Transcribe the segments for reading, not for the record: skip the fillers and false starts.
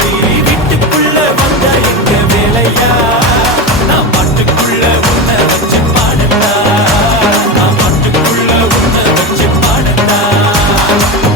கோடி வீட்டுக்குள்ள வந்த எங்க வேலையா நான் பாட்டுக்குள்ள உன்னை வச்சு பாடட்டா நான் பாட்டுக்குள்ள உன்னை வச்சு பாடட்டா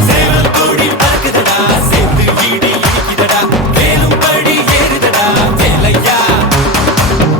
சேவல் கோடி பறக்குதடா சேர்த்து வீடு இடிக்குதடா வேலும் படி ஏறுதடா வேலையா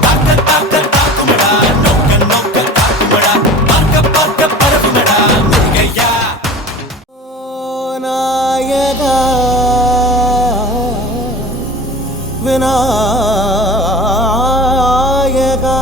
தாக்க தாக்க தாக்குமடா நோக்க நோக்க தாக்குமடா பார்க்க பார்க்க பரவுமடா முருகையா நாயகா விநாயகா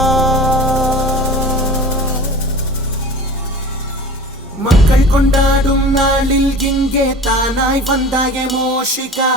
மக்கள் கொண்டாடும் நாளில் இங்கே தானாய் வந்தாயே மோஷிகா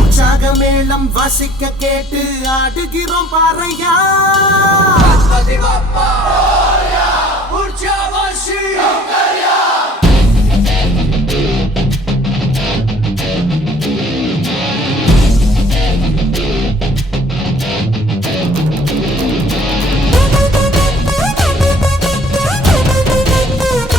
உற்சாக மேளம் வாசிக்க கேட்டு ஆடுகிறோம் பாறையா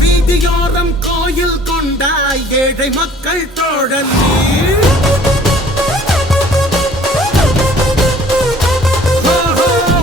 வீதியோரம் கோயில் கொண்டாய் ஏழை மக்கள் தோழன்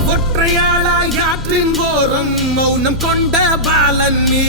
ஒற்றையாளாய் ஆற்றின் ஓரம் மௌனம் கொண்ட பாலன் நீ